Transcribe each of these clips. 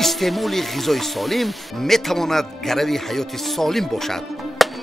استعمال غذای سالم میتواند گروی حیات سالم باشد.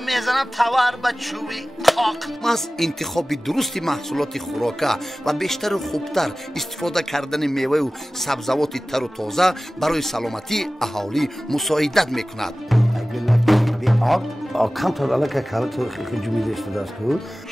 میزنم تاور به چوبی تاق. از انتخاب درست محصولات خوراکه و بیشتر و خوبتر استفاده کردن میوه و سبزوات تر و تازه برای سلامتی اهالی مساعدت میکند.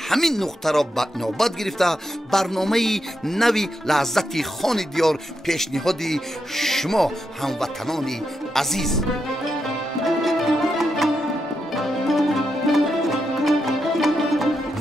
همین نقطه را به نوبت گرفته برنامه نوی لذت خان دیار پیشنهاد شما هموطنان عزیز.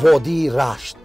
وادی رشت،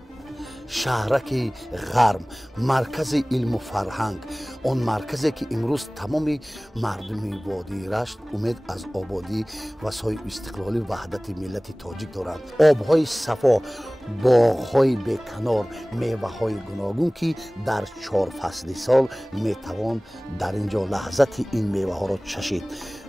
شهرک غرم، مرکز علم و فرهنگ، آن مرکزی که امروز تمام مردم وادی رشت امید از آبادی و سای استقلال وحدت ملت تاجیک دارند. آبهای صفا، باغهای بیکنار، میوه‌های گوناگون که در 4 فصل سال میتوان در اینجا لحظت این میوه ها را چشید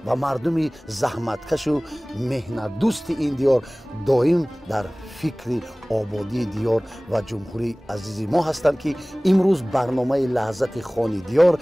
و مردم زحمتکش و مهنت دوست این دیار دائم در فکر آبادی دیار و جمهوری عزیز ما هستند که امروز برنامه لحظت خان دیار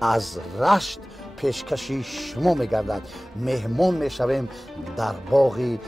از رشت پیشکش شما میگردد. مهمان میشویم در باغ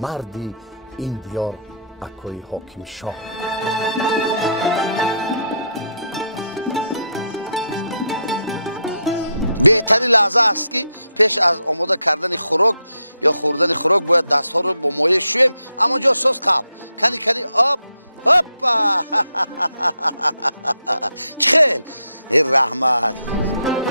مردی این دیار اکوی حاکم شاه.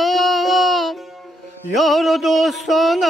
السلام یار و دوستان،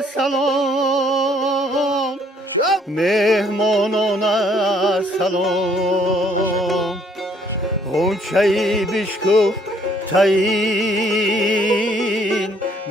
السلام مهمانان، السلام. غنچه‌ای بشکفتین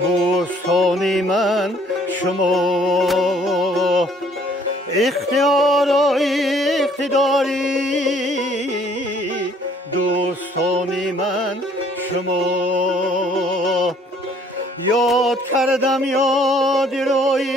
بوستان من شما، اختیار و اقتداری دوستان من شما. یاد کردم یاد روی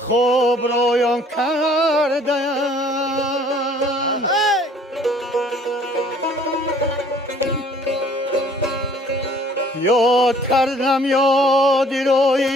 خوب رویان کردم، یاد کردم یاد روی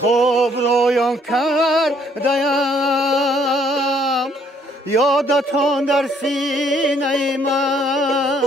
خوب رویان کردم. یادتان در سینه من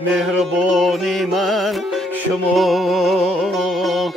مهربانی من شما،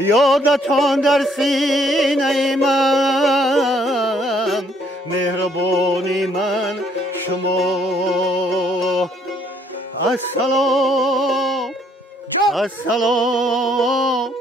یادتان در سینه من مهربانی من شما. السلام السلام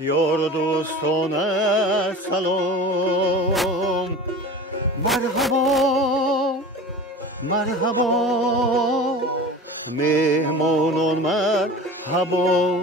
یار و دوستان، السلام. مرحبا مرحبا مهمانان، مرحبا.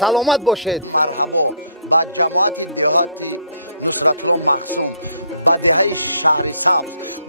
سلامت باشید. مرحبا با جماعت دیهاتی نسبتون مقصود و دهه شهرستان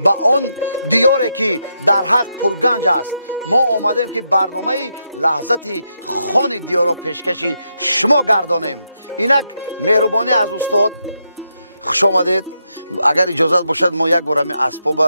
و آن دیاری که در حق خورزنج است. ما آمدیم که برنامه لحظت خان دیار رو پیشکش شما گردانیم. اینک مهربانی از استاد شما دید. اگر اجازت باشد ما یک گرمی اسباب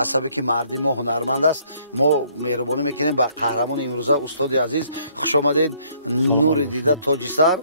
از طبق که مردی ما هنرمند است ما مهربانی میکنیم با قهرمان امروزه استاد عزیز. خوش آمدید. نور دیده تاج سر.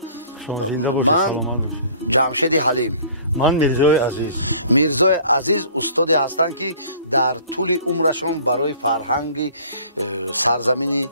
شما زنده باشید، سلامت باشید. جمشید حلیم. من میرزای عزیز. میرزای عزیز استادی هستند که در طول عمرشون برای فرهنگ سرزمین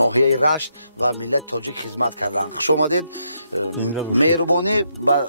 ناحیه رشت و ملت تاجیک خدمت کردند. خوش آمدید. زنده باشید. مهربانی با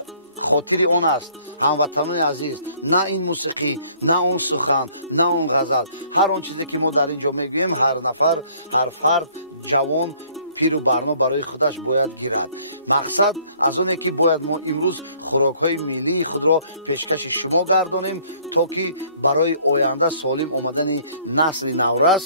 хотири он аст ҳамватанони азиз, на ин мусиқӣ, на он сухан, на он ғазал. ҳар он чизе ки мо дар ин ҷо мегӯем, ҳар нафар, ҳар фард, ҷавон, пиру барно барои худаш бояд гирад. мақсад аз оне ки бояд мо имрӯз хӯрокҳои миллии худро пешкаши шумо гардонем, то ки барои оянда солим омадани насли наврас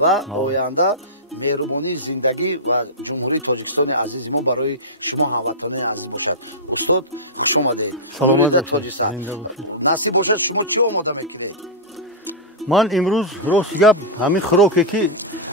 ва оянда меҳрубонии зиндагӣ ва ҷумҳурии тоҷикистони азизи мо барои шумо ҳамватонони азиз бошад. устод хуш омадед. саломат тоҷиса насиб бошад. шумо чӣ омода мекунед? ман имрӯз рости гап ҳамин хӯроке ки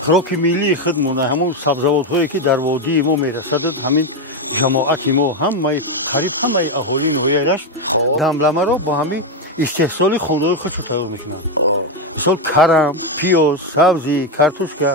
хӯроки миллии худ мона, ҳамон сабзавотҳое ки дар водии мо мерасад, ҳамин ҷамоати мо ҳамаи қариб ҳамаи аҳолии ноҳияи Рашт дамламаро бо ҳамин истеҳсоли хонадони худшон тайёр мекунанд. мисол карам, пиёз, сабзи, картошка,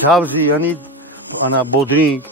сабзи яъни ана бодринг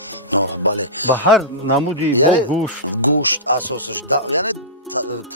ба ҳар намуди бо гӯшт асосаш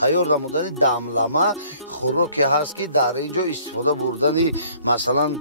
тайёр намудани дамлама хӯроке ҳаст ки дар ин ҷо истифода бурдани масалан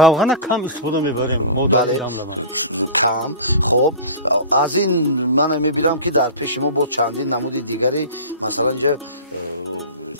равғана кам истифода мебарем мо дар дамлама кам. хоб аз ин ман мебинам ки дар пеши мо бо чандин намуди дигари масалан ҷо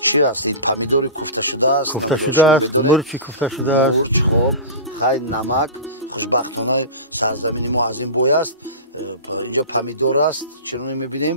чӣ аст помидори куфташудааст, мурчи куфташудааст, хоб хай намак. хушбахтона сарзамини мо аз ин бой аст. инҷо помидор аст, чуноне мебинем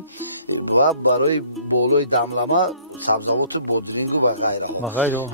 ва барои болои дамлама сабзавоту бодрингу ва ғайраҳо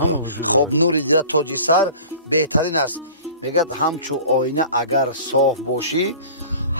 ҳама вуҷуд дорад. хоб нури дида тоҷи сар беҳтарин аст. мегӯяд ҳамчун оина агар соф бошӣ,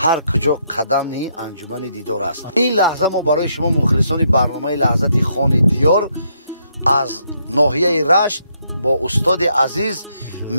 ҳар куҷо қадами анҷумани дидор аст. ин лаҳза мо барои шумо мухлисони барномаи лаҳзати хони диёр аз ноҳияи Рашт бо устоди азиз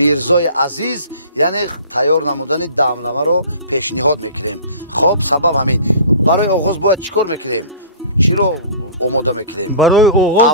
Мирзои азиз яъне тайёр намудани дамламаро пешниҳод мекунем. хоб сабаб ҳамин. барои оғоз бояд чӣ кор мекунем? чиро омода мекунем? барои оғоз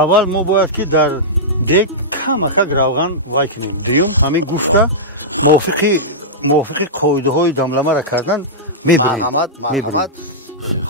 аввал мо бояд ки дар дег камакак равған вай кунем. дуюм ҳамин гӯшта мувофиқи қоидаҳои дамламаро кардан мебирем. марҳамат.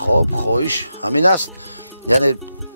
хоб хоҳиш ҳамин аст. яъне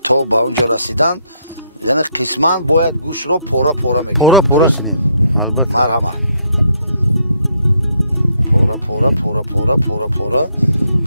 то ба он ҷо расидан яъне қисман бояд гӯштро пора мекунем. пора кунем. албатта марҳамат. пора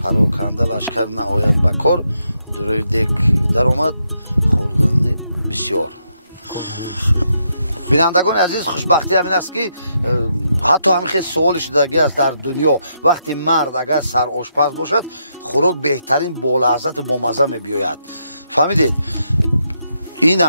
қароркаранда лашкар наояд ба кор. дурои дег даромад. бинандагони азиз, хушбахтӣ ҳамин аст ки ҳатто ҳамин хеле суоли шудагӣ аст дар дунё. вақте мард агар сарошпаз бошад, хӯрок беҳтарин болаззату бомазза мебиёяд. фаҳмидед? ин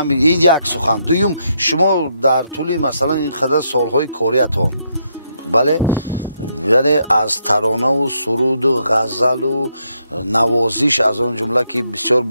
як сухан. дуюм шумо дар тӯли масалан ин қадар солҳои кориятон бале яъне аз таронаву суруду ғазалу навозиш аз он ҷумла ки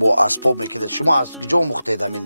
бо асбоб мекунед. шумо аз куҷо омӯхтед ҳамин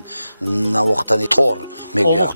навохтани хор?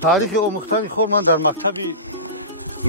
тарихи омӯхтани хор ман дар мактаби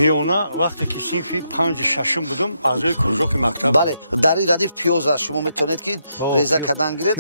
миёна вақте ки синфи 5-6 будам аъзои кружоки мактаб. бале дар ин радиф пиёз аст. шумо метавонед ки реза кардан гиред.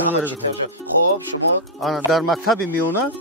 хоб шумо дар мактаби миёна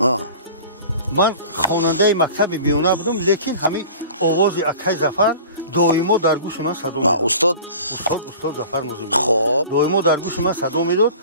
ман хонандаи мактаби миёна будам, лекин ҳамин овози акай Зафар доимо дар гӯши ман садо медод. устод Зафар Музими доимо дар гӯши ман садо медод.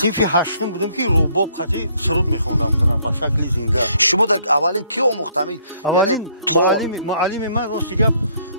синфи 8 будам ки рубоб хати суруд мехондам ба шакли зинда. шумо аввалин чӣ омӯхтамид? аввалин муаллими ман рости гап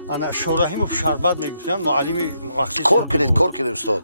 ана Шораҳимов Шарбат мегӯфтанд. муаллими вақти суруди мо буд.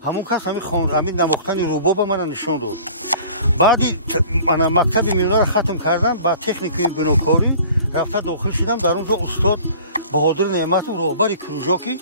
ҳамон кас ҳамин намохтани рубоба мана нишон дод. баъди ана мактаби миёнаро хатм кардам, ба техникуми бинокорӣ рафта дохил шудам. дар он ҷо устод Баҳодир Неъматов роҳбари кружоки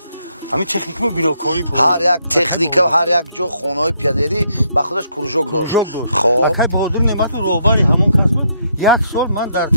ҳамин техникуми бинокорӣ ҳар як ҷо хонаҳои педерӣ ба худаш кружок дошт. акай Баҳодир Неъматов роҳбари ҳамон кас буд. як сол ман дар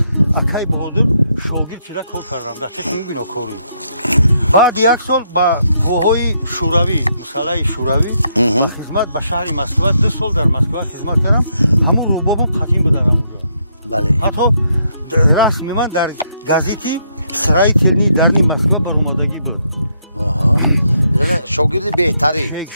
акай Баҳодир шогирд шуда кор кардам дар техникуми бинокорӣ. баъди як сол ба қувваҳои шӯравӣ, мусаллаи шӯравӣ ба хизмат ба шаҳри Москва 2 сол дар Москва хизмат кардам. ҳамон рубобам қатим буд дар ҳамон ҷо. ҳатто расми ман дар газети строительни дарни Москва баромадагӣ буд.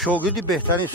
шогирди беҳтарин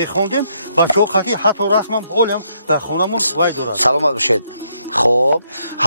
мехондем. бачаҳо қатӣ ҳатто расмам ҳолиам дар хонамон вай дорад.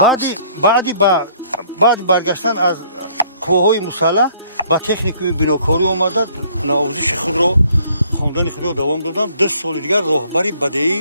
баъди баргаштан аз қувваҳои мусаллаҳ ба техникуми бинокорӣ омада навозиши худро хондани худро давом додам. 2 соли дигар роҳбари бадеӣ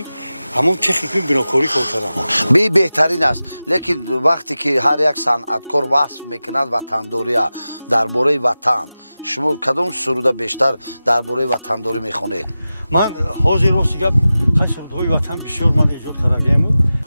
ҳамон техникуми бинокорӣ кор кардам. беҳтарин аст. лекин вақте ки ҳар як санъаткор васф мекунад ватандория дар бораи ватан. Шумо кадом суруда бештар дар бораи ватандорӣ мехонед? ман ҳозир рости гап қай сурудҳои ватан бисёр ман эҷод кардаем.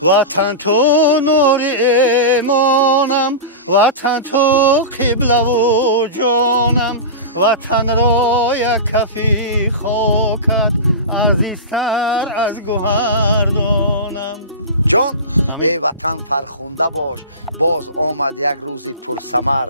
ватан ту нури эмонам, ватан ту қиблаву ҷонам, ватанро як кафи хокат азизтар аз гӯҳар донам. ҷон амин. эй ватан фархунда бош, боз омад як рӯзи пурсамар.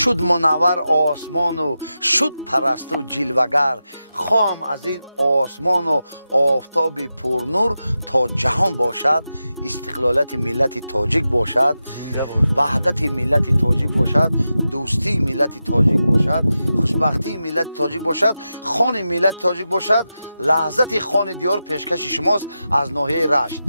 шуд мунаввар осмону шуд парасту ҷилвагар. хоҳам аз ин осмону офтоби пурнур то ҷаҳон бошад, истиқлолияти миллати тоҷик бошад, зинда бошад, ваҳдати миллати тоҷик бошад, дӯстии миллати тоҷик бошад, хушбахтии миллати тоҷик бошад, хони миллати тоҷик бошад. лаҳзати хони диёр пешкаши шумост аз ноҳияи рашт.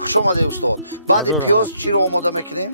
хуш омадед устод. баъди пиёз чиро омода мекунем?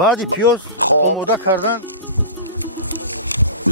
баъди пиёз омода кардан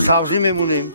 сабзӣ мемунем,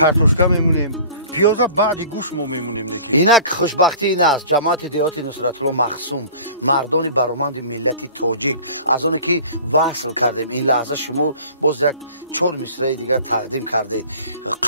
картошка мемунем, пиёза баъди гӯшт мо мемунем. инак хушбахтӣ ин аст. ҷамоати диёти нусратулло махсум, мардони бароманди миллати тоҷик, аз оне ки васл кардем ин лаҳза шумо боз як 4 мисраи дигар тақдим кардед.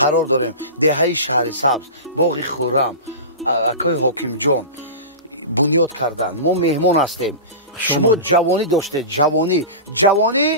қарор дорем деҳаи шаҳри сабз, боғи хӯрам, акои ҳокимҷон бунёд кардан. мо меҳмон ҳастем. шумо ҷавонӣ доштед. ҷавонӣ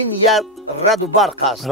ин як раъду барқ аст.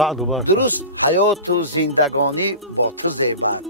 дуруст ҳаёту зиндагонӣ бо ту зебад,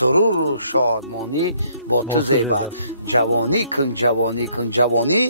суруру шодмонӣ бо ту зебад. ҷавонӣ кун, ҷавонӣ кун, ҷавонӣ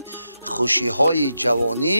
хушиҳои ҷавонӣ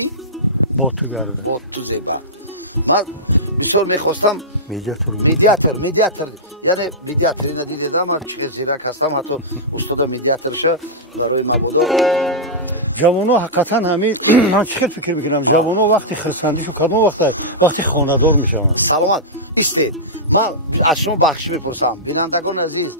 бо ту гардад, бо ту зебад. ман бисёр мехостам медиатор, яъне медиатор ина дидедам, ман чӣ зирак ҳастам, ҳатто устода медиаторша барои мабодо. ҷавоно ҳақиқатан ҳамин ман чӣ хел фикр мекунам, ҷавоно вақти хирсандишу кадом вақти хонадор мешаванд. саломат истед. ман аз шумо бахшиш мепурсам, бинандагони азиз,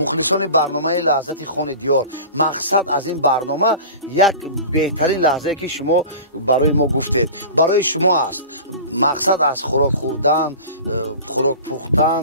мухлисони барномаи лаҳзати хони диёр. мақсад аз ин барнома як беҳтарин лаҳзае ки шумо барои мо гуфтед барои шумо аст. мақсад аз хӯрок хӯрдан, хӯрок пухтан,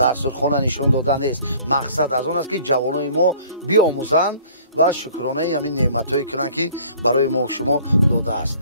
дастурхона нишон додан нест. мақсад аз он аст ки ҷавонои мо биомӯзанд ва шукронаи ҳамин неъматҳое кунанд ки барои мо шумо додааст.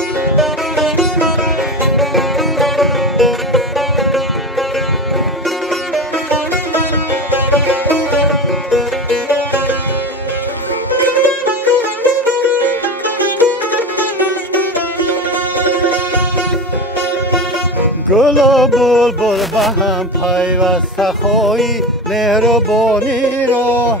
گلو بلبل به هم پیوسته خواهی مهربانی را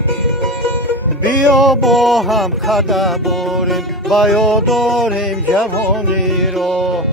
بیا با هم قدم بریم و یاد داریم جوانی را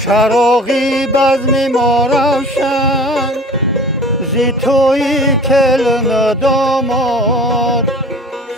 چراغی بزم ما روشن زی توی کلن داماد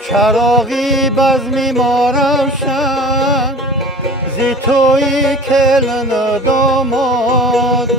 چراغی بزم ما روشن زی توی کلن داماد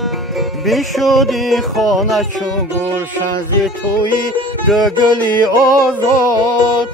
بیشودی خانه چون گلشن زی توی دو گلی آزاد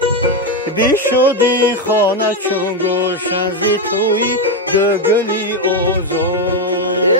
بیشودی خانه چون گلشن زی توی دو گلی آزاد.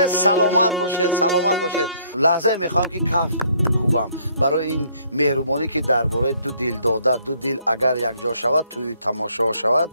لحظه میخوام که کف کوبم برای این مهربانی که درباره دو دل داده، دو دل اگر یکجا شود توی تماشا شود،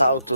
صوت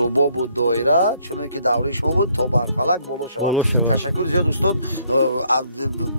رباب و دایره چون که دوره شما بود تا بر فلک بالا شود. تشکر زیاد استاد.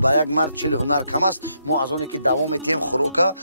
با یک مرد 40 هنر کم است. ما از اونی که دوام میکنیم خروکا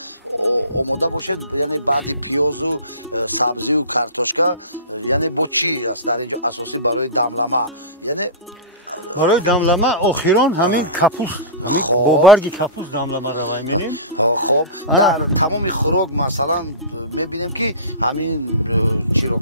آماده باشید، یعنی بعد پیاز و سبزی و کارتوشکا، یعنی با چی است در اینجا اساسی برای دملما، یعنی برای دملما آخران همین کپوست، همین با برگ کپوست دملما رو می‌بینیم. خب در تمام خوراک مثلا می‌بینیم که همین چیرو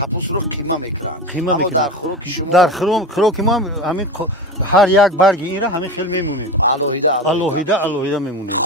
کپوست رو قیمه می‌کنن. اما در خوراک شما در خوراک ما همین هر یک برگ این را همین خیلی می‌مونیم. الوهیده می‌مونیم.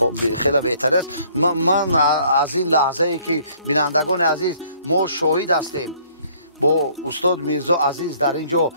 خب خیلی بهتر است. من از این لحظه‌ای که بینندگان عزیز ما شاهد هستیم با استاد میرزا عزیز در اینجا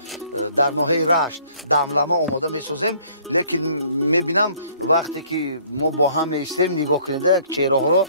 در ناحیه رشت دملما آماده میسازیم، لیکن میبینم وقتی که ما با هم میستیم نگاه کنیده چهره ها را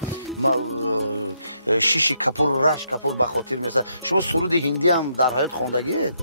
شیشی کپور رشت کپور به خاطر میسازم. شما سرود هندی هم در حیات خواندگید؟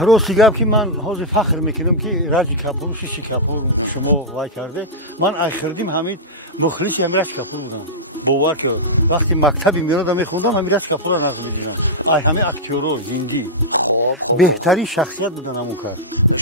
راستی گپ که من حاضر فخر میکنم که رج کپور شیشی کپور شما وای کرده. من آخردیم همین مخلص هم رج کپور بودم. бовар ки вақти мактаби меёдам мехондам ҳамин раст капура назм медидам ай ҳамин актёро ҳиндӣ беҳтарин шахсият буданд ҳамон кар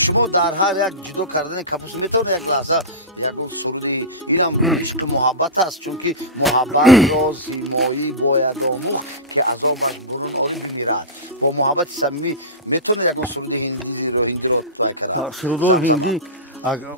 شما در هر یک جدا کردن کپوس میتونه یک لحظه یک سرودی اینم عشق محبت است چون که محبت را زیبایی باید آموخت که عذاب از برون آری بمیرد با محبت صمیمی میتونه یک سرود هندی رو پای کنه سرودهای هندی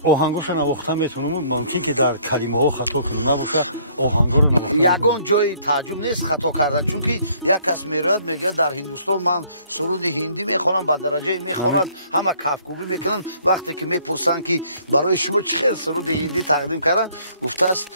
آهنگاش نواخته میتونم ممکن که در کلمه ها خطا کنم نباشه آهنگا رو نواخته یگان جای تعجب نیست خطا کردن چون که یک کس میرد میگه در هندوستان من سرود هندی میخونم با درجه میخوند همه کفکوبی میکنن وقتی که میپرسن که برای شما چه سرود هندی تقدیم کردن گفتاست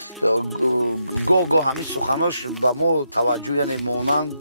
گاه همین سخناش به ما توجه یعنی مانند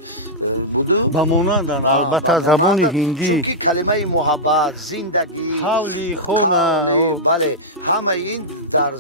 بودو با مانندن البته زبان هندی چون که کلمه محبت زندگی حولی خونه بله همه این در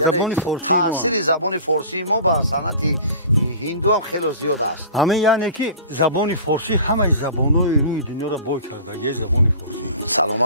زبان فارسی ما اصلی زبان فارسی ما با صنعت هندو هم خیلی زیاد است همین یعنی که زبان فارسی همه زبان‌های روی دنیا را بای کرده یه زبان فارسی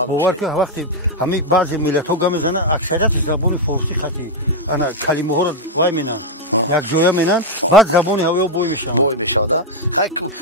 باور که وقتی همین بعضی ملت‌ها گام میزنن اکثریت زبان فارسی خطی انا کلمه ها رو وای مینن یک جویا مینن بعد زبان هوا بوی میشن بوی میشد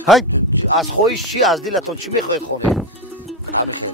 های از خواهش چی از دلتون چی میخواید خونید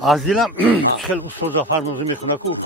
از دلم خیلی استاد ظفر نوزی میخونه کو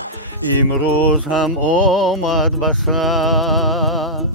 امروز هم آمد بسن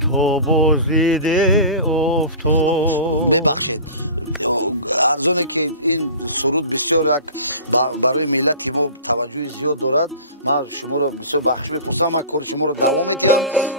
تو بازدیده افتاد ارزونه که این سرود بسیار یک برای ملت ما توجه زیاد دارد من شما رو بسیار بخش میپرسم من کار شما رو دوام میکنم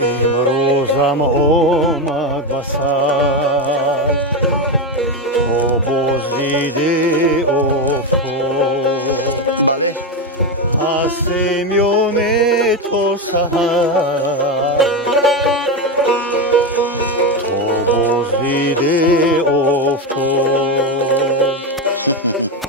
امروزم آمد بسر تا بازدیده افتاد هستیم یوم تو سحر تا بازدیده افتاد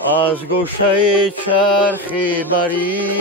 از گوشه چرخ بری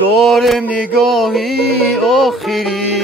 دارم نگاهی آخری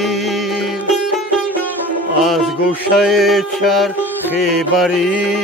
از گوشه چرخ بری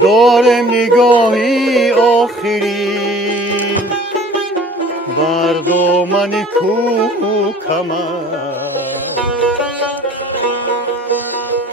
دارم نگاهی آخری بر دامن کوه کمر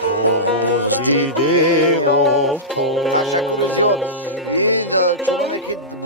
تا بازدیده افتاد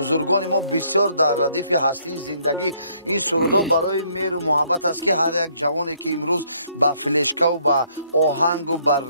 بزرگان ما بسیار در ردیف هستی زندگی این سرودها برای مهر و محبت است که هر یک جوانی که امروز با فلشکه و با آهنگ و بر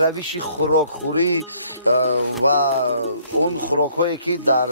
روش خوراکخوری و اون خوراک هایی که در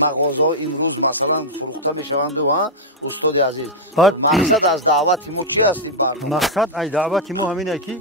مغازه ها امروز مثلا فروخته می شوند و استاد عزیز مقصد از دعوت ما چی است؟ مقصد از دعوت ما همینه که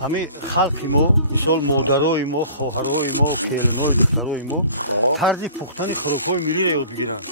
همه خلق ما مثال مادرای ما خواهرای ما کلنای دخترای ما طرز پختن خوراک‌های ملی را یاد بگیرن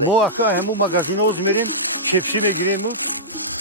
ما اکا همون مغازین ها میریم چپسی میگیریم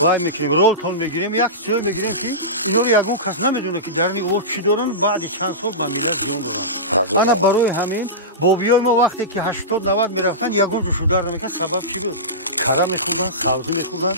وای میکنیم رولتون میگیریم یک چیز میگیریم که اینا رو یگون کس نمیدونه که در این چی دارن بعد چند سال با ملت زیان دارن انا برای همین بابیای ما وقتی که 80 90 میرفتن یگون رو شودار نمیکرد سبب چی بود کره میخوردن سبزی میخوردن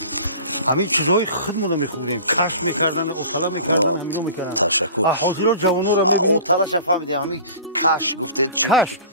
همین چیزهای خودمون میخوردیم کشت میکردن اوتلا میکردن همینا میکردن حاضرا جوانو رو میبینید اوتلا فهمیدیم همین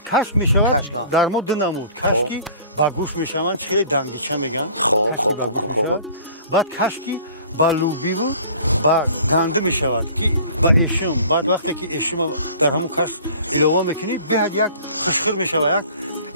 کشت میشود در مد نمود کشکی با گوش میشوند چه دنگیچه میگن کشکی با گوش میشود بعد کشکی با لوبی بود با گنده میشود که با اشم بعد وقتی که اشم در همون کشت الوه میکنی بعد یک خشخر میشود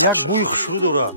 یک بوی خشرو داره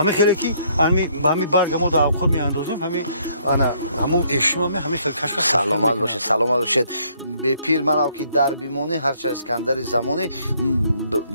همین خیلی که همین برگ ما در خود میاندازیم همون اشم همین خیلی کشت خشخر میکنه به پیر منو که در بیمونی هرچه اسکندر زمانی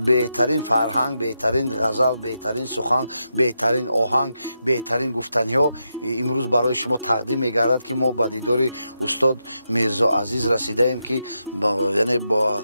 بهترین فرهنگ بهترین غزل بهترین سخن بهترین آهنگ بهترین گفتنی ها امروز برای شما تقدیم میگردد که ما با دیدار استاد میرزا عزیز رسیده ایم که با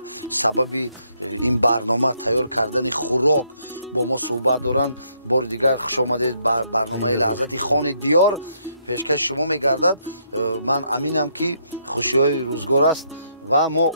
سبب این برنامه تیار کردن خوراک با ما صحبت دارند بار دیگر خوش آمدید برنامه لحظت خان دیار پیشکش شما میگردد من امینم که خوشی های روزگار است و ما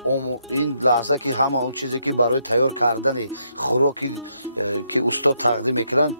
این لحظه که همه اون چیزی که برای تیار کردن خوراکی که استاد تقدیم میکنن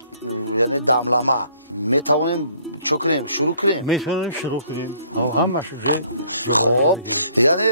یعنی دملمه метавонем чӣ кунем шурӯъ кунем метавонем шурӯъ кунем ҳамаш ҷо ҷобара шудагем яъне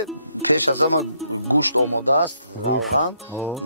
пеш аз ҳама гӯшт омода аст гӯшт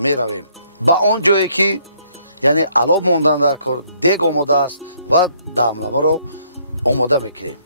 меравем ба он ҷое ки яъне алоб мондан дар кор дег омода аст ва дамламаро омода мекунем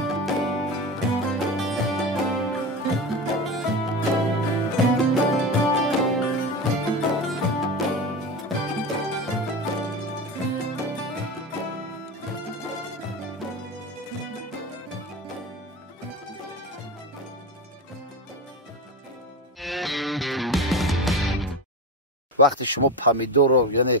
вақте шумо помидорро яъне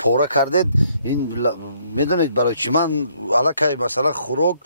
пора кардед ин медонед барои чӣ ман аллакай масалан хӯрок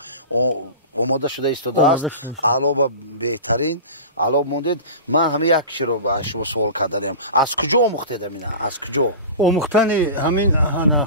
омода шуда истодааст алоба беҳтарин алоб мондед ман ҳамин як киширо аз шумо суол карданам аз куҷо омӯхтед амина аз куҷо омӯхтани ҳамин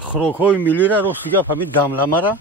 хӯрокҳои миллира рости гап ҳамин дамламара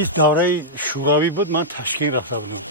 ин давраи шӯравӣ буд ман ташкент рафта будам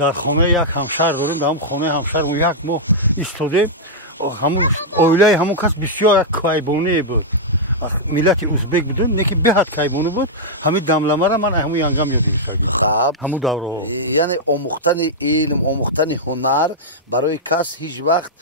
дар хонаи як ҳамшар дорем дар ҳамн хонаи ҳамшар як моҳ истодем оилаи ҳамон кас бисёр як кайбоние буд миллати узбек будем неки беҳад кайбони буд ҳамин дамламара ман ҳамун янгам ёд гирифтагим ҳамун давраҳо яъне омӯхтани илм омӯхтани ҳунар барои кас ҳеҷ вақт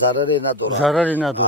зараре надорад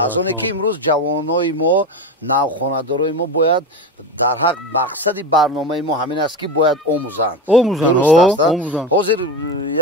аз оне ки имрӯз ҷавонои мо навхонадорои мо бояд дар ҳақ мақсади барномаи мо ҳамин аст ки бояд омӯзанд ҳозир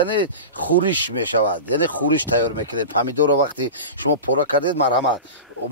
яъне хӯриш мешавад яъне хӯриш тайёр мекунед помидорро вақти шумо пора кардед марҳамат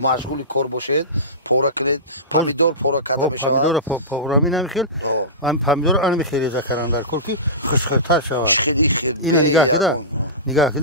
машғули кор бошед пора кунед помидор пора карда мешавад помидорро пора намехел помидор анамехелеза кардан дар кор ки хушхиртар шавад ина нигоҳ кида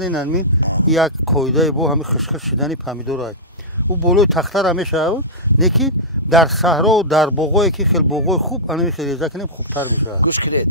ин ҳамин як қоидаи бо ҳамин хушхир шидани помидор аст ӯ болои тахтара мешавад неки дар саҳро дар боғое ки хел боғои хуб анамехелеза кунем хубтар мешавад гӯш кунед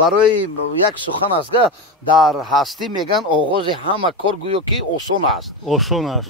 барои як сухан аст га дар ҳастӣ меган оғози ҳама кор гӯё ки осон аст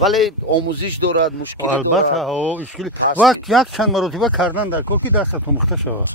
вале омӯзиш дорад мушкилӣ дорад албатта ишкили ва як чанд маротиба кардан дар кор ки дастат омӯхта шавад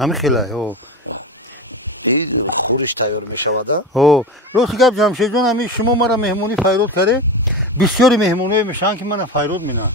ҳамин хелай хӯриш тайёр мешавад рости гап ҷамшедҷон ҳамин шумо мара меҳмонӣ файрод карде бисёри меҳмонҳое мешаванд ки мана файрод менанд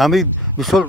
ҳамин мисол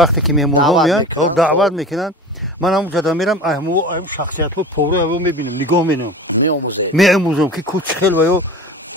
вақте ки меҳмонҳо меянд даъват мекунанд ман ҳамун ҷада мерам ҳамун шахсиятҳои поврои мебинам нигоҳ менам меомӯзам ки чӣ хел ва ё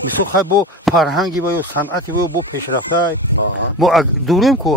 мисол бо фарҳанги ва ё санъати ва ё бо пешрафта мо дурем ку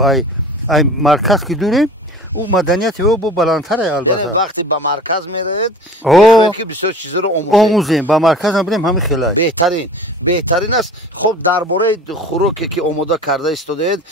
ай марказ ки дурем ӯ маданияти ӯ бо баландтар یعنی албатта وقتی به مرکز میرید О. میخواید که بسیار چیزا رو آموزید омӯзем ба марказ ҳам бирем ҳамин хелай بهترین است. خب درباره خوراکی که آماده کرده استودید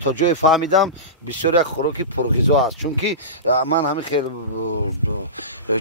تا جای فهمیدم بسیار یک خوراکی پرغذا است، چون که من همین خیلی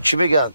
چی میگن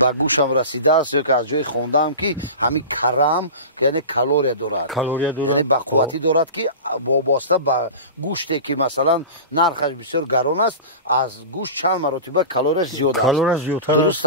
به گوشم رسیده است که از جای خوندم که همین کرم یعنی کالری دارد، یعنی بقوتی دارد که وابسته به گوشتی که مثلا نرخش بسیار گران است، از گوشت چند مرتبه کالریش زیاد است. کالریش زیادتر است.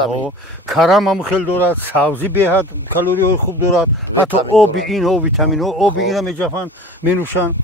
کرم هم خیلی دارد، سبزی بهت کالری های خوب دارد، حتی آب اینها ویتامین ها آب اینا میجفن مینوشن.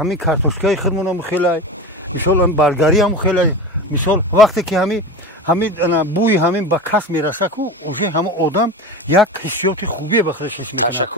همین کارتوشکای خودمون هم خیلی مثلا برگری هم خیلی مثال وقتی که همین بوی همین به کس میرسه که اوجه همه آدم یک حسیات خوبی به خودش حس میکنه.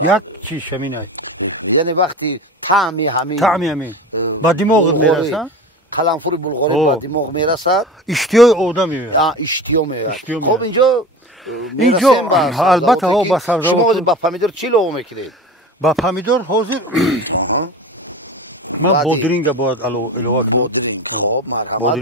یک چیز همینه، یعنی وقتی طعمی همین به دماغ میرسه، قلنفور بلغاری به دماغ میرسه، اشتیای آدم میاد. خب اینجا البته ها با سبزیجات شما با پامیدور چی لو میکنید؟ با پامیدور حاضر من بادرینگ باید علاوه کنم. خب مرحبا.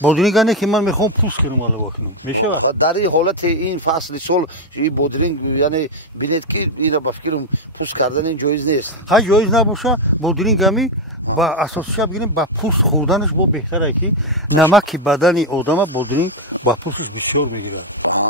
بادرینگ نه که من میخوام پوست کنم علاوه کنم میشه؟ در این حالت این فصل سال این بادرینگ یعنی بینید که اینا با فکرم پوست کردن این جایز نیست. های جایز نباشه بادرینگ همی با اساسش بگیریم با پوست خوردنش با بهتره که نمک بدن آدم بادرینگ با پوستش بسیار میگیره.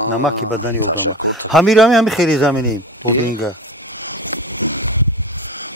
نمک بدن آدم همین خیلی زمینیم بادرینگ.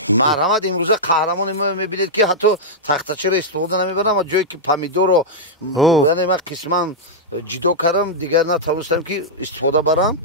مرحمت امروز قهرمان ما میبینید که حتی تختچه را استفاده نمیبرم و جایی که پامیدور رو یعنی من قسما جدا کردم دیگر نتوانستم که استفاده برم،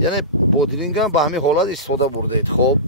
یعنی بادرینگ هم به همین حالت استفاده بردید. خب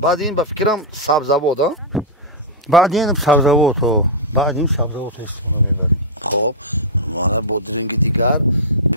بعد این به فکرم سبزوات ها بعد این سبزوات استفاده میبریم. خب بادرینگ دیگر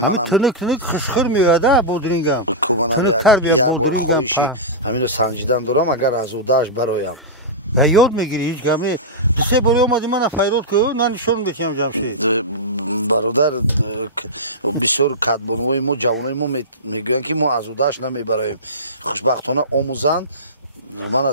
همین تنک خشخر میاده بادرینگ هم تنک تر بیا بادرینگ هم همین رو سنجیدم دارم اگر از اوداش برایم یاد میگیری هیچ گم نه. دسته باری اومدی من فیرود که نه نشون بتیم جمشید برادر بسیار کدبانوی ما جوانای ما میگن که ما از اوداش نمیبرایم، خوشبختانه آموزان.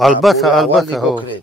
البته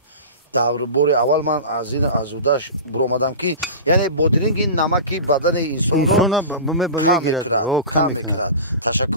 دور بار اول من از این از اوداش برآمدم که یعنی بادرینگ این نمکی بدن انسان میگیرد کم میکند.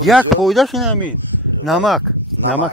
یک فایدهش همین نمک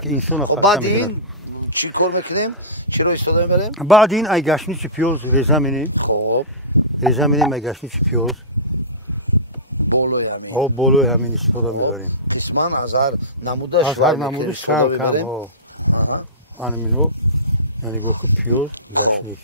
انسان خب بعد این چی کار میکنیم؟ چی رو استفاده میبریم؟ بعد این ای گشنیج پیاز ریزه می‌کنیم. خب ریزه می‌کنیم ای گشنیج پیاز بولو یعنی بولو همین استفاده میبریم. قسما از هر نمودش کم همینو یعنی گوشت پیاز گشنیج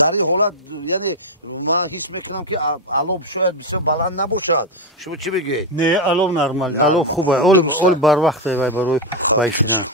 در این حالت یعنی من هیچ میکنم که علوب شاید بسیار بلند نباشد. شما چی بگید؟ نه علوب نرمال علوب خوبه اول بر وقت وای برای وایشیدن.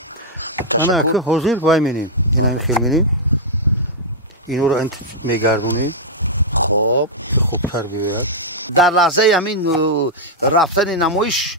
انا که حاضر وای می‌نیم اینا خیلی می‌نیم اینو رو انت میگردونیم خب که خوبتر بیاید. در لحظه همین رفتن نمایش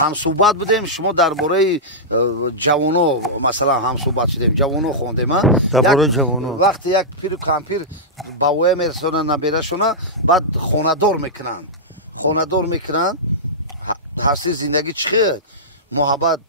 هم صحبت بودیم، شما درباره جوانو مثلا هم صحبت شدیم، جوانو خوندیم درباره جوانو وقتی یک پیر کمپیر با وای میرسونن نبیرشونه بعد خانه‌دار میکنن هستی زندگی چیه محبت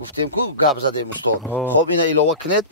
گفتیم که گپ زدیم استاد. خب اینا علاوه کنید.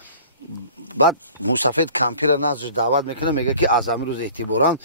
بعد مستفید کمپیر نازش دعوت میکنه میگه که از امروز اعتبارا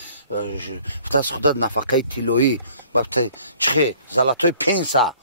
فتاس خودت نفقه طلایی وقتی چه زلاتای پنسا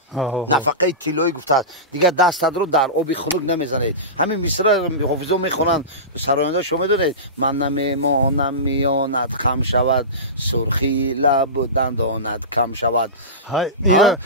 نفقه طلایی گفته دیگه دست رو در آب خنک نمیزنید. همین مصرع حافظا میخونن سراینده شما میدونید من نمیمانم میاند خم شود سرخی لب دندانت کم شود.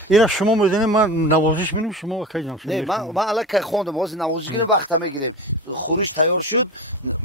اینا شما میدونید من نوازش می‌کنم شما کی جان نه من الان خوندم واسه نوازش کنیم وقت میگیریم خروج تیار شد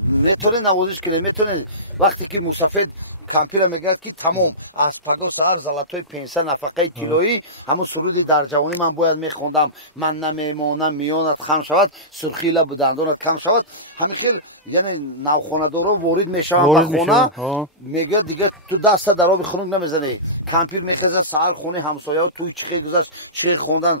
میتونه نوازش کنه میتونه وقتی که مستفید کمپیر میگه که تمام از پگاه سر زلاتای پنسه نفقه طلایی همون سرودی در جوانی من باید میخوندم من نمیمانم میانت خم شود سرخی لب دندانت کم شود. همین خیلی یعنی نوخوندارا وارد میشوند به خونه میگه دیگه تو دست در آب خنک نمیزنی. کمپیر میخزن سر خونه همسایه توی چی گذشت چی خوندن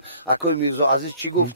اکای میرزا عزیز چی گفت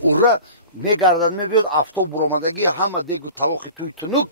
اورا میگردن میبیاد افتاب برآمدگی همه دیگ و طواق توی تنوک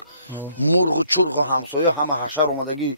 مرغ و چرغ و همسایه همه حشر اومدگی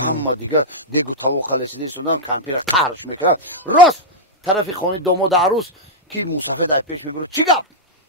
همه دیگه دیگ و طواق لسیده استودن کمپیر قهرش میکنن راست طرف خانه داماد عروس که مصافه در پیش میبره چی گپ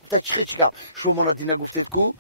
گفته چی گپ شما من دینا گفتید کو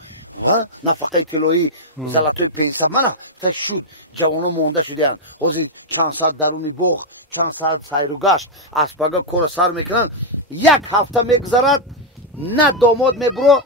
و نفقه طلایی زلاتوی پنسا من گفته شد جوانا مونده شدن حاضر چند ساعت درونی باغ چند ساعت سیر و گشت اسباگا کار سر میکنن یک هفته میگذرد نه داماد میبرو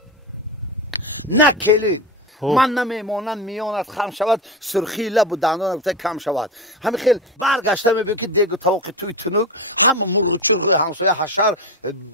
نه کلید من نمیمانم میاند خم شود سرخی لب و دندان گفته کم شود همین خیلی برگشته میبینم که دیگه طاوق توی تنوک هم مرغ همسایه حشر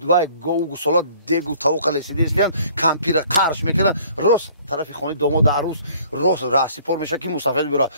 و گو گسالا دیگه طاوق رسیده استیان کمپیر قرش میکنن راست طرف خانه داماد عروس راست راسی پر میشه که مسافر بیرا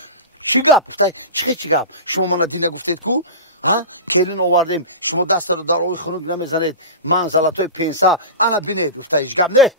چی گپ گفته چی گپ شما من دین گفتید کو ها کلین آوردیم شما دست رو در آوی خنک نمیزنید من زلاتوی پنسا انا بینید گفته هیچ گپ نه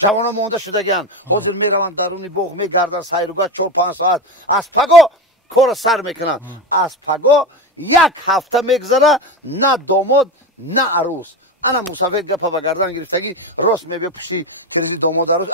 جوانا مونده شدگان حاضر میروند درونی باغ میگردن سیرگاه 4-5 ساعت از پگو کار سر میکنن از پگو یک هفته میگذره نه داماد نه عروس انا مسافر گپا و گردن گرفتگی راست میبیه پشتی تریزی داماد عروس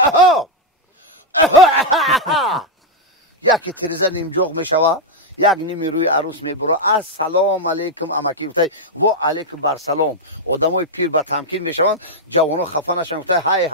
یکی تریزه نیمجاغ میشوه یک نیمی روی عروس میبره السلام علیکم امکی گفته و علیکم بر سلام آدمای پیر به تمکین میشوند جوانا خفه نشن گفته های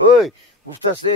اوی گفته است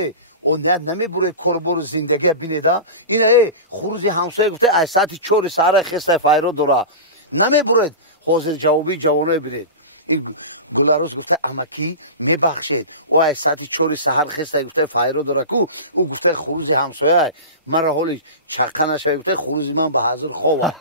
اون نمیبره کاربار زندگی بینیده این خروزی همسایه گفته از ساعت 4 سحر خسته فایرو داره نمیبره حاضر جوابی جوانای بینید این گلروز گفته امکی میبخشید و از ساعت 4 سحر خسته گفته فایرو داره کو او گفته خروزی همسایه مرا حالی چقه نشه گفته خروزی من به حاضر خواه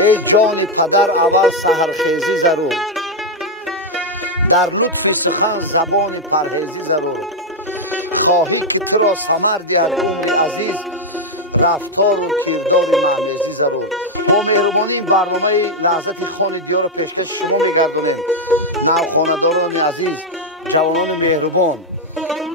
ای جان پدر اول سحرخیزی ضرور در لطف سخن زبان پرهیزی ضرور خواهی که تو را ثمر دهد عمر عزیز رفتار و کردار معنیزی ضرور با مهربانی این برنامه لحظت خان دیار رو پیشکش شما میگردونیم نوخانداران عزیز جوانان مهربان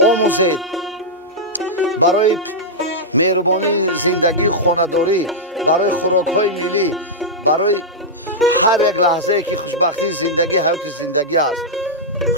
آموزید برای مهربانی زندگی خانداری برای خوراک‌های ملی برای هر یک لحظه که خوشبختی زندگی حیات زندگی است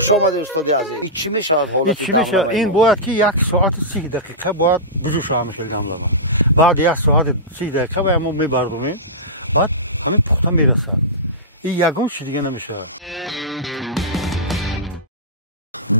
شما ده استاد عزیز این چی میشود حالت چی میشه این باید که 1 ساعت 30 دقیقه باید بجوش میشه دملما بعد 1 ساعت 30 دقیقه باید ما میبردومیم بعد همین پخته میرسد این یگان چی دیگه نمیشه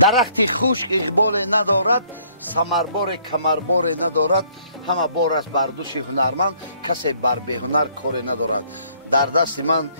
درختی خشک اقبال ندارد ثمربار کمربار ندارد همه بار است بر دوش هنرمند کسی بر بی هنر کار ندارد در دست من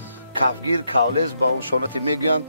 کفگیر کاولیز با اون شانتی میگویند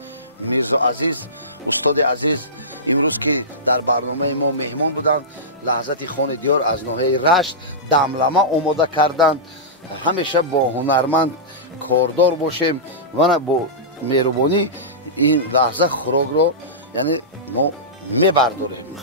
میرزا عزیز استاد عزیز امروز که در برنامه ما مهمان بودند لحظت خان دیار از ناحیه رشت دملما آماده کردند همیشه با هنرمند کاردار باشیم و با مهربانی این لحظه خوراک رو یعنی ما میبرداریم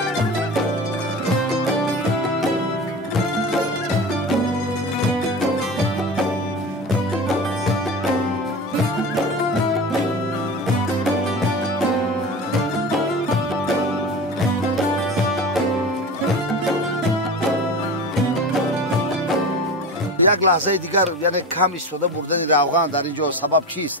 یک لحظه دیگر یعنی کم استفاده بردن روغن در اینجا سبب چیست؟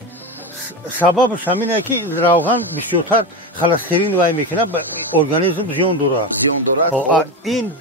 سببش همینه که روغن بسیارتر خلسترین وای میکنه به ارگانیسم زیان داره زیان داره این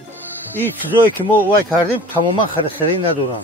چیزایی که ما وای کردیم تماما خلسترین ندارن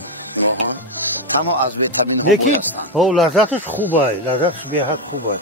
تمام از ویتامین ها یکی لذتش خوبه لذتش بیحد خوبه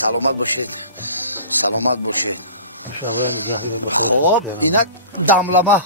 سلامت باشید سلامت باشید شبای نگه باشه خب اینا دملما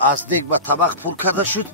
از دیگ به طبق پر کرده شد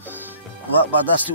و با دست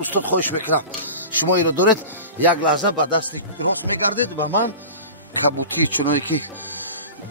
استاد خوش بکنم شما این رو دارید یک لحظه با دست راست میگردید و من کبوتی چنانی که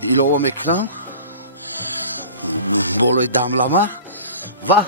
ایلاوه میکنم بالای دملما و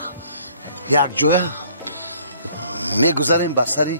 یک جوه میگذاریم به سری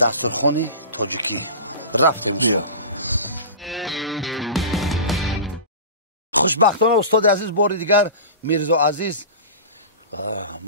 دسترخوان تاجیکی رفتیم خوشبختانه استاد عزیز بار دیگر میرزا عزیز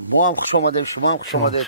ما هم خوش آمدیم شما هم خوش آمدید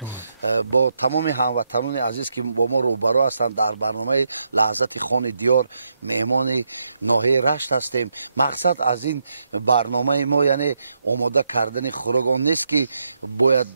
با تمام هموطنان عزیز که با ما روبرو هستند در برنامه لحظت خان دیار مهمان ноҳияи рашт ҳастем. мақсад аз ин барномаи мо яъне омода кардани хӯрок он нест ки бояд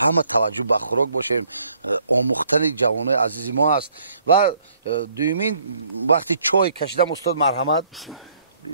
ҳама таваҷҷӯҳ ба хӯрок бошем. омӯхтани ҷавонои азизи мо аст. ва дуюмин вақти чой кашидам устод марҳамат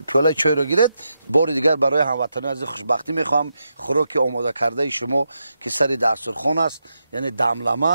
пиёлаи чойро гиред. бори дигар барои ҳамватанони азиз хушбахтӣ мехоҳам хӯроки омода кардаи шумо ки сари дастурхон аст, яъне дамлама.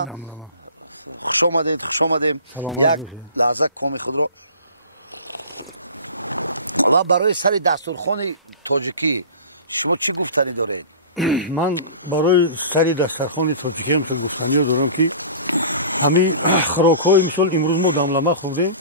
хуш омадед, хуш омадем. як лаҳза коми худро. ва барои сари дастурхони тоҷикӣ шумо чӣ гуфтанӣ доред? ман барои сари дастархони тоҷикӣ мисол гуфтаниё дорам ки ҳамин хӯрокҳои мисол имрӯз мо дамлама хӯрдем,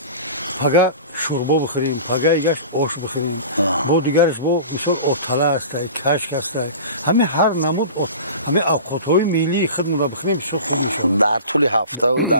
пага шӯрбо бихӯрем, пага игаш ош бихӯрем, бо дигараш бо мисол отала астай, кашк астай, ҳамин ҳар намуд ҳамин авқотҳои миллии худмонро бихӯрем бисёр хуб мешавад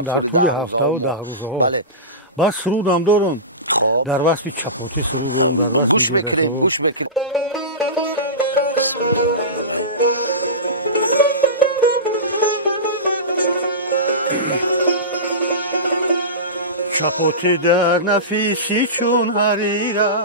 дар тӯли ҳафтаву 10 рӯзаҳо. баъд сурудам дорам, дар васфи чапотӣ суруд дорам, дар васфи гирдашҳо. چپوتی در نفیسی چون حریره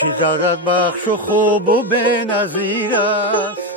چی زدت بخش و خوب و بنظیر است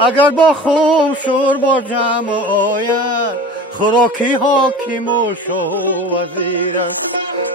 اگر با خون شور با جمع آید خوراکی حاکم و شاه و وزیر است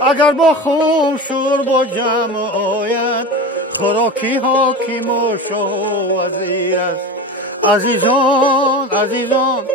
اگر با خون شور با جمع آید خوراکی حاکم و شاه و وزیر است عزیزان عزیزان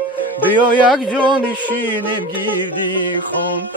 بیا یک جانشینیم گیردی خان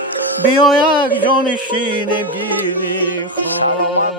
بیا یک جانشینیم گیردی خان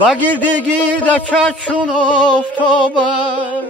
بگیردی گیرده چون آفتابد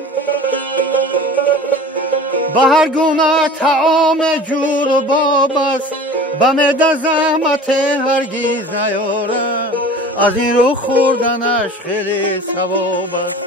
به هر گونه طعام جور و باب است به معده زحمت هرگیز نیارد از این رو خوردنش خیلی ثواب است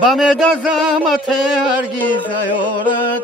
به معده زحمت هرگیز نیارد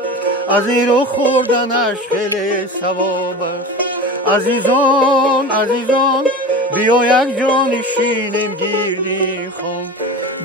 از این رو خوردنش خیلی ثواب است عزیزان عزیزان بیا یک جانشینیم گیردی خان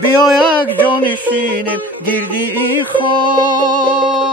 بیا یک جانشینیم گیردی خان.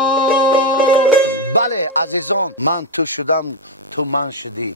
بله عزیزان من تو شدم تو من شدی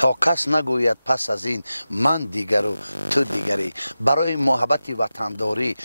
تا کس نگوید پس از این من دیگری تو دیگری. برای محبت وطنداری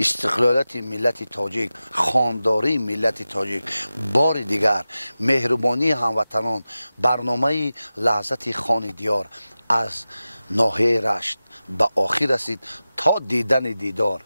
استقلالیت ملت تاجیک خانداری ملت تاجیک بار دیگر مهربانی هموطنان برنامه لحظت خان دیار از ناحیه رشت به آخر رسید تا دیدن دیدار.